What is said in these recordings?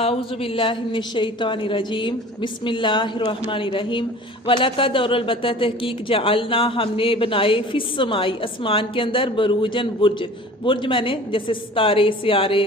اعوذ باللہ من الشیطان الرجیم بسم اللہ الرحمن الرحیم وَلَقَدْ اور البتہ تحقیق جعلنا ہم نے بنائے فی السماء آسمان کے اندر بروجن برج میں نے جیسے ستارے سیارے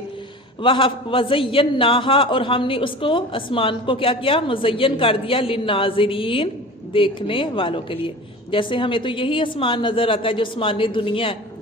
وَزَيَّنَّاهَا اور ہم نے اس کو آسمان کو کیا کیا مزین کر دیا للناظرین دیکھنے والوں کے لیے. جیسے ہمیں تو یہی آسمان نظر آتا ہے جو آسمان دنیا ہے,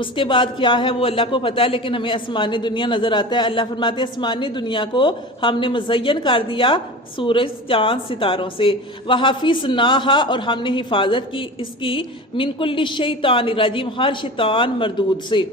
اس کے بعد کیا ہے وہ اللہ کو پتہ ہے, لیکن ہمیں آسمان دنیا نظر آتا ہے. اللہ فرماتے ہیں آسمان دنیا کو ہم نے مزین کر دیا سورج چاند ستاروں سے. وَحَفِظْنَاهَا اور ہم نے حفاظت کی اس کی من کل شیطان رجیم ہر شیطان مردود سے.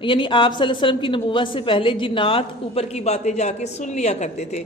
یعنی آپ صلی اللہ علیہ وسلم کی نبوت سے پہلے جنات اوپر کی باتیں جا کے سن لیا کرتے تھے,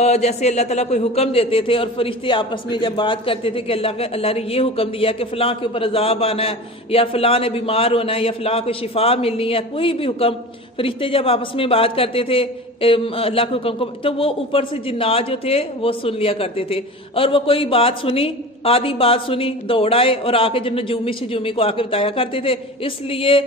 اور جیسے اللہ تعالیٰ کوئی حکم دیتے تھے اور فرشتے آپس میں جب بات کرتے تھے کہ اللہ نے یہ حکم دیا کہ فلاں کے اوپر عذاب آنا ہے یا فلاں نے بیمار ہونا ہے یا فلاں کو شفا ملنی ہے, کوئی بھی حکم فرشتے جب آپس میں بات کرتے تھے اللہ کے حکم کو, تو وہ اوپر سے جنات جو تھے وہ سن لیا کرتے تھے. اور وہ کوئی بات سنی, آدھی بات سنی, دوڑ آئے اور آ کے جو نجومی شجومی کو آ کے بتایا کرتے تھے. اس لیے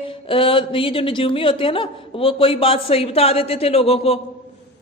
یہ جو نجومی ہوتے ہیں نا, وہ کوئی بات صحیح بتا دیتے تھے لوگوں کو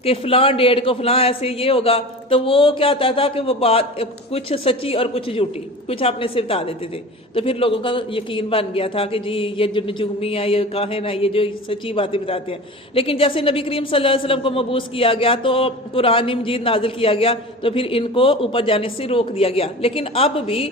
کہ فلاں ڈیٹ کو فلاں ایسے یہ ہوگا, تو وہ کیا ہوتا تھا کہ وہ بات کچھ سچی اور کچھ جھوٹی کچھ اپنے سے بتا دیتے تھے. تو پھر لوگوں کا یقین بن گیا تھا کہ جی یہ جو نجومی ہے یہ کاہن ہے یہ جو سچی باتیں بتاتے ہیں. لیکن جیسے نبی کریم صلی اللہ علیہ وسلم کو مبعوث کیا گیا تو قرآن مجید نازل کیا گیا تو پھر ان کو اوپر جانے سے روک دیا گیا. لیکن اب بھی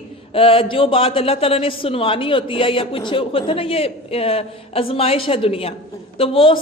جو بات اللہ تعالیٰ نے سنوانی ہوتی ہے یا کچھ ہوتا ہے نا, یہ آزمائش ہے دنیا, تو وہ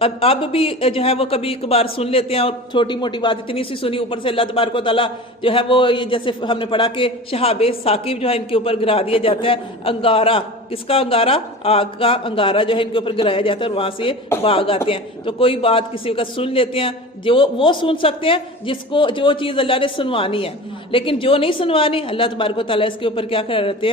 اب بھی جو ہے وہ کبھی کبھار سن لیتے ہیں. اور چھوٹی موٹی بات اتنی سی سنی, اوپر سے اللہ تبارک و تعالیٰ جو ہے وہ یہ جیسے ہم نے پڑھا کہ شہاب ثاقب جو ہے ان کے اوپر گرا دیا جاتا ہے. انگارہ, کس کا انگارہ؟ آگ کا انگارہ جو ہے ان کے اوپر گرایا جاتا ہے اور وہاں سے بھاگ آتے ہیں. تو کوئی بات کسی کا سن لیتے ہیں, جو وہ سن سکتے ہیں جس کو جو چیز اللہ نے سنوانی ہے, لیکن جو نہیں سنوانی اللہ تبارک و تعالیٰ اس کے اوپر کیا کر رہتے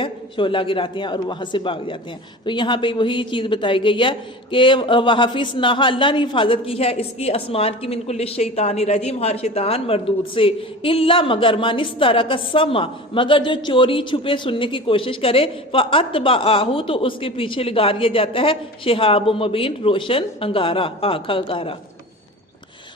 ہیں, شعلہ گراتے ہیں اور وہاں سے بھاگ جاتے ہیں. تو یہاں پہ وہی چیز بتائی گئی ہے کہ وَحَفِظْنَاهَا اللہ نے حفاظت کی ہے اس کی آسمان کی من کل شیطان رجیم ہر شیطان مردود سے. الا مگر من استرق السمع مگر جو چوری چھپے سننے کی کوشش کرے, فَأَتْبَعَهُ تو اس کے پیچھے لگا دیا جاتا ہے شہاب مبین روشن انگارہ, آنکھ انگارہ.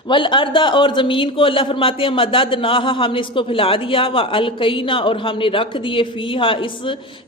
والارض اور زمین کو اللہ فرماتے ہیں مددناہا ہم نے اس کو پھیلا دیا, والقینا اور ہم نے رکھ دیے فیہا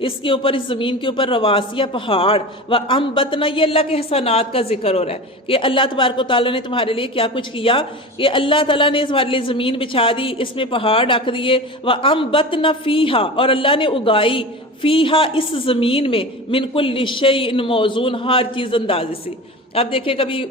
اس کے اوپر اس زمین کے اوپر رواسیہ پہاڑ, وانبتنا یہ اللہ کے احسانات کا ذکر ہو رہا ہے کہ اللہ تبارک و تعالیٰ نے تمہارے لیے کیا کچھ کیا, کہ اللہ تعالیٰ نے تمہارے لیے زمین بچھا دی, اس میں پہاڑ رکھ دیے. وانبتنا فیہا اور اللہ نے اگائی فیہا اس زمین میں من کل شیء موزون ہر چیز اندازے سے. اب دیکھیں کبھی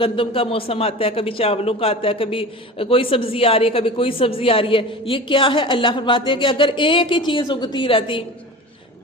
گندم کا موسم آتا ہے, کبھی چاولوں کا آتا ہے, کبھی کوئی سبزی آ رہی ہے, کبھی کوئی سبزی آ رہی ہے. یہ کیا ہے؟ اللہ فرماتے ہیں کہ اگر ایک ہی چیز اگتی رہتی,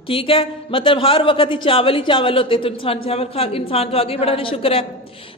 ٹھیک ہے, مطلب ہر وقت ہی چاول ہوتے تو انسان تو آگے بڑھانے شکر ہے.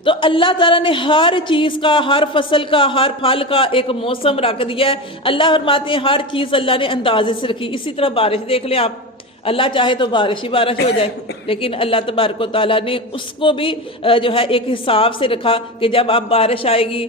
تو اللہ تعالیٰ نے ہر چیز کا, ہر فصل کا, ہر پھل کا ایک موسم رکھ دیا ہے. اللہ فرماتے ہیں ہر چیز اللہ نے اندازے سے رکھی. اسی طرح بارش دیکھ لیں آپ, اللہ چاہے تو بارش ہی بارش ہو جائے, لیکن اللہ تبارک و تعالیٰ نے اس کو بھی جو ہے ایک حساب سے رکھا کہ جب اب بارش آئے گی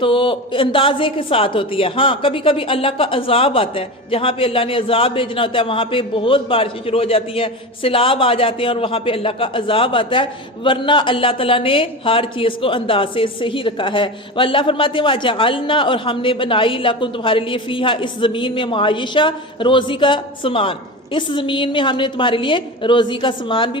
تو اندازے کے ساتھ ہوتی ہے. ہاں کبھی کبھی اللہ کا عذاب آتا ہے, جہاں پہ اللہ نے عذاب بھیجنا ہوتا ہے وہاں پہ بہت بارشیں شروع ہو جاتی ہیں, سیلاب آ جاتے ہیں اور وہاں پہ اللہ کا عذاب آتا ہے, ورنہ اللہ تعالیٰ نے ہر چیز کو اندازے سے ہی رکھا ہے. اللہ فرماتے ہیں وَجَعَلْنَا اور ہم نے بنائی لَكُمْ تمہارے لیے فیہا اس زمین میں معاشہ روزی کا سامان, اس زمین میں ہم نے تمہارے لیے روزی کا سامان بھی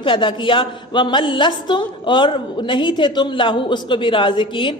پیدا کیا. وَمَن لَسْتُمْ اور نہیں تھے تم لاہو اس کو بھی رازقین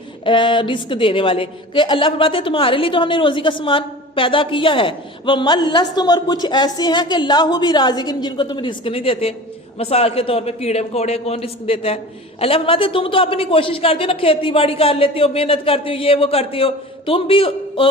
رزق دینے والے, کہ اللہ فرماتے ہیں تمہارے لیے تو ہم نے روزی کا سامان پیدا کیا ہے. وَمَن لَسْتُمْ اور کچھ ایسے ہیں کہ لاہو بھی رازقین جن کو تم رزق نہیں دیتے. مثال کے طور پہ کیڑے مکوڑے کون رزق دیتا ہے؟ اللہ فرماتے ہیں تم تو اپنی کوشش کرتے ہو نا, کھیتی باڑی کر لیتے ہو, محنت کرتے ہو, یہ وہ کرتے ہو, تم بھی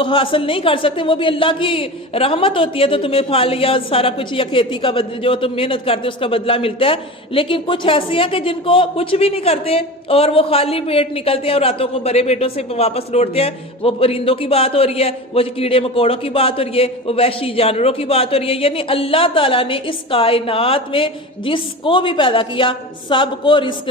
حاصل نہیں کر سکتے, وہ بھی اللہ کی رحمت ہوتی ہے تو تمہیں پھل یا سارا کچھ یا کھیتی کا بدل جو تم محنت کرتے ہو اس کا بدلہ ملتا ہے. لیکن کچھ ایسے ہیں کہ جن کو کچھ بھی نہیں کرتے اور وہ خالی پیٹ نکلتے ہیں اور راتوں کو بڑے پیٹوں سے واپس لوٹتے ہیں. وہ پرندوں کی بات ہو رہی ہے, وہ کیڑے مکوڑوں کی بات ہو رہی ہے, وہ وحشی جانوروں کی بات ہو رہی ہے. یعنی اللہ تعالیٰ نے اس کائنات میں جس کو بھی پیدا کیا سب کو رزق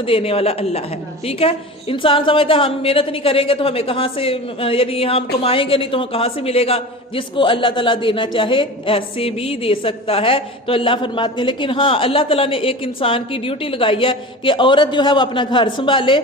دینے والا اللہ ہے. ٹھیک ہے, انسان سمجھتا ہے ہم محنت نہیں کریں گے تو ہمیں کہاں سے, یعنی ہم کمائیں گے نہیں تو کہاں سے ملے گا. جس کو اللہ تعالیٰ دینا چاہے ایسے بھی دے سکتا ہے. تو اللہ فرماتے ہیں لیکن ہاں اللہ تعالیٰ نے ایک انسان کی ڈیوٹی لگائی ہے کہ عورت جو ہے وہ اپنا گھر سنبھالے,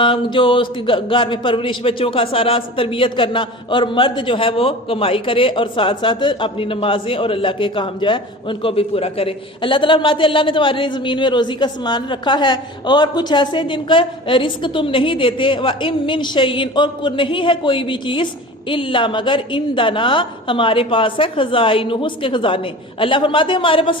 جو اس کی گھر میں پرورش، بچوں کا سارا تربیت کرنا، اور مرد جو ہے وہ کمائی کرے اور ساتھ ساتھ اپنی نمازیں اور اللہ کے کام جو ہے ان کو بھی پورا کرے۔ اللہ تعالیٰ فرماتے ہیں اللہ نے تمہارے لیے زمین میں روزی کا سامان رکھا ہے اور کچھ ایسے جن کا رزق تم نہیں دیتے، وَإِن مِّن شَيْءٍ، اور نہیں ہے کوئی بھی چیز، الا مگر عندنا، ہمارے پاس ہے، خزائنہ، اس کے خزانے۔ اللہ فرماتے ہیں ہمارے پاس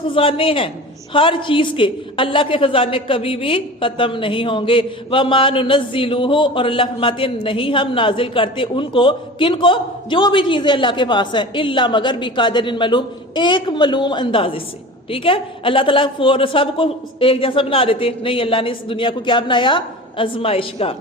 خزانے ہیں ہر چیز کے، اللہ کے خزانے کبھی بھی ختم نہیں ہوں گے۔ وما ننزلہ، اور اللہ فرماتے ہیں نہیں ہم نازل کرتے ان کو، کن کو؟ جو بھی چیزیں اللہ کے پاس ہیں، الا مگر بقدر معلوم، ایک معلوم اندازے سے۔ ٹھیک ہے، اللہ تعالیٰ سب کو ایک جیسا بنا دیتے نہیں، اللہ نے اس دنیا کو کیا بنایا؟ آزمائش کا۔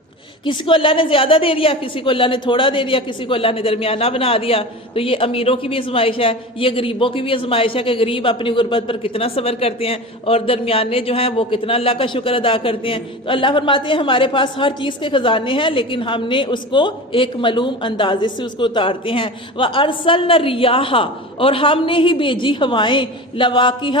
کسی کو اللہ نے زیادہ دے دیا، کسی کو اللہ نے تھوڑا دے دیا، کسی کو اللہ نے درمیانہ بنا دیا۔ تو یہ امیروں کی بھی آزمائش ہے، یہ غریبوں کی بھی آزمائش ہے کہ غریب اپنی غربت پر کتنا صبر کرتے ہیں اور درمیانے جو ہیں وہ کتنا اللہ کا شکر ادا کرتے ہیں۔ تو اللہ فرماتے ہیں ہمارے پاس ہر چیز کے خزانے ہیں، لیکن ہم نے اس کو ایک معلوم اندازے سے اس کو اتارتے ہیں۔ وَأَرْسَلْنَا الرِّيَاحَ، اور ہم نے ہی بھیجی ہوائیں، لَوَاقِحَ،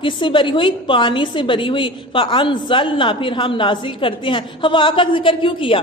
کس سے بری ہوئی؟ پانی سے بری ہوئی۔ فَأَنزَلْنَا، پھر ہم نازل کرتے ہیں۔ ہوا کا ذکر کیوں کیا؟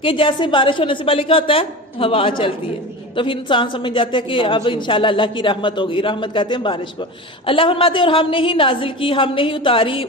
کہ جیسے بارش ہونے سے پہلے کیا ہوتا ہے؟ ہوا چلتی ہے، تو پھر انسان سمجھ جاتا ہے کہ اب انشاءاللہ اللہ کی رحمت ہوگی۔ رحمت کہتے ہیں بارش کو۔ اللہ فرماتے ہیں اور ہم نے ہی نازل کی، ہم نے ہی اتاری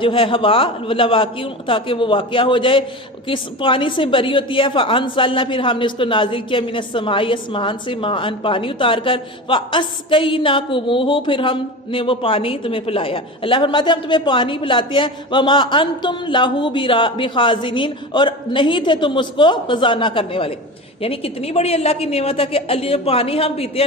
جو ہے ہوا، لواقی، تاکہ وہ واقعہ ہو جائے، کس پانی سے بری ہوتی ہے۔ فَأَنزَلْنَا، پھر ہم نے اس کو نازل کیا، مِنَ السَّمَاءِ، آسمان سے، ماءً، پانی اتار کر، وَأَسْقَيْنَاكُمُوهُ، پھر ہم نے وہ پانی تمہیں پلایا۔ اللہ فرماتے ہیں ہم تمہیں پانی پلاتے ہیں، وَمَا أَنْتُمْ لَهُ بِخَازِنِينَ، اور نہیں تھے تم اس کو خزانہ کرنے والے۔ یعنی کتنی بڑی اللہ کی نعمت ہے کہ جو پانی ہم پیتے ہیں،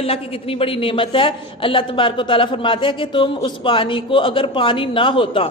اللہ کی کتنی بڑی نعمت ہے۔ اللہ تبارک و تعالیٰ فرماتے ہیں کہ تم اس پانی کو، اگر پانی نہ ہوتا،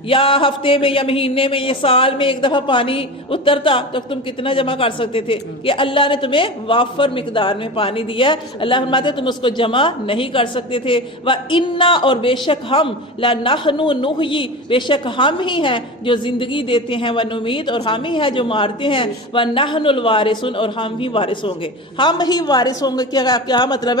یا ہفتے میں یا مہینے میں یا سال میں ایک دفعہ پانی اترتا، تو تم کتنا جمع کر سکتے تھے؟ کہ اللہ نے تمہیں وافر مقدار میں پانی دیا ہے۔ اللہ فرماتے ہیں تم اس کو جمع نہیں کر سکتے تھے۔ وَإِنَّا، اور بے شک ہم، لَنَحْنُ نُحْيِي، بے شک ہم ہی ہیں جو زندگی دیتے ہیں، وَنُمِيتُ، اور ہم ہی ہیں جو مارتے ہیں، وَنَحْنُ الْوَارِثُونَ، اور ہم ہی وارث ہوں گے۔ ہم ہی وارث ہوں گے، کیا مطلب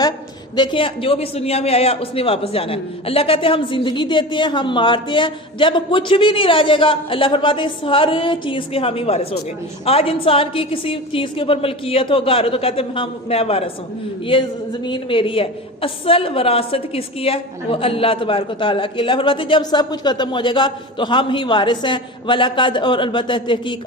ہے؟ دیکھیں جو بھی اس دنیا میں آیا اس نے واپس جانا ہے۔ اللہ کہتے ہیں ہم زندگی دیتے ہیں، ہم مارتے ہیں، جب کچھ بھی نہیں رہ جائے گا اللہ فرماتے ہیں ہر چیز کے ہم ہی وارث ہوں گے۔ آج انسان کی کسی چیز کے اوپر ملکیت ہو، گھر ہو، تو کہتے ہیں میں وارث ہوں، یہ زمین میری ہے۔ اصل وراثت کس کی ہے؟ وہ اللہ تبارک و تعالیٰ کی۔ اللہ فرماتے ہیں جب سب کچھ ختم ہو جائے گا تو ہم ہی وارث ہیں۔ وَلَقَدْ، اور البتہ تحقیق،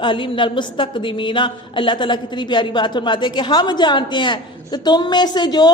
عَلِمْنَا الْمُسْتَقْدِمِينَ، اللہ تعالیٰ کتنی پیاری بات فرماتے ہیں کہ ہم جانتے ہیں کہ تم میں سے جو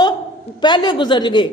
پہلے گزر گئے،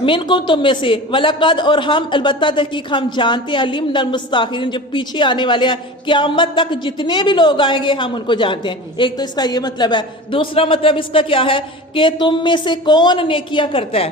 منکم، تم میں سے، وَلَقَدْ، اور ہم البتہ تحقیق ہم جانتے ہیں، عَلِمْنَا الْمُسْتَأْخِرِينَ، جو پیچھے آنے والے ہیں، قیامت تک جتنے بھی لوگ آئیں گے ہم ان کو جانتے ہیں۔ ایک تو اس کا یہ مطلب ہے۔ دوسرا مطلب اس کا کیا ہے کہ تم میں سے کون نیکیاں کرتا ہے،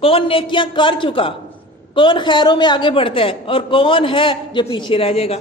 کون نیکیاں کر چکا، کون خیروں میں آگے بڑھتا ہے، اور کون ہے جو پیچھے رہ جائے گا،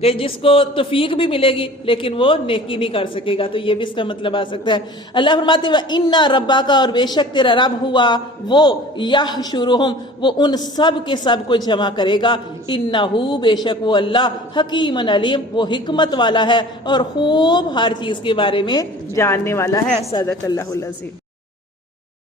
کہ جس کو توفیق بھی ملے گی لیکن وہ نیکی نہیں کر سکے گا۔ تو یہ بھی اس کا مطلب آ سکتا ہے۔ اللہ فرماتے ہیں وَإِنَّا رَبَّكَ، اور بے شک تیرا رب ہوا وہ، يَحْشُرُهُمْ، وہ ان سب کے سب کو جمع کرے گا، إِنَّهُ، بے شک وہ اللہ، حکیم علیم، وہ حکمت والا ہے اور خوب ہر چیز کے بارے میں جاننے والا ہے۔ صدق اللہ العظیم۔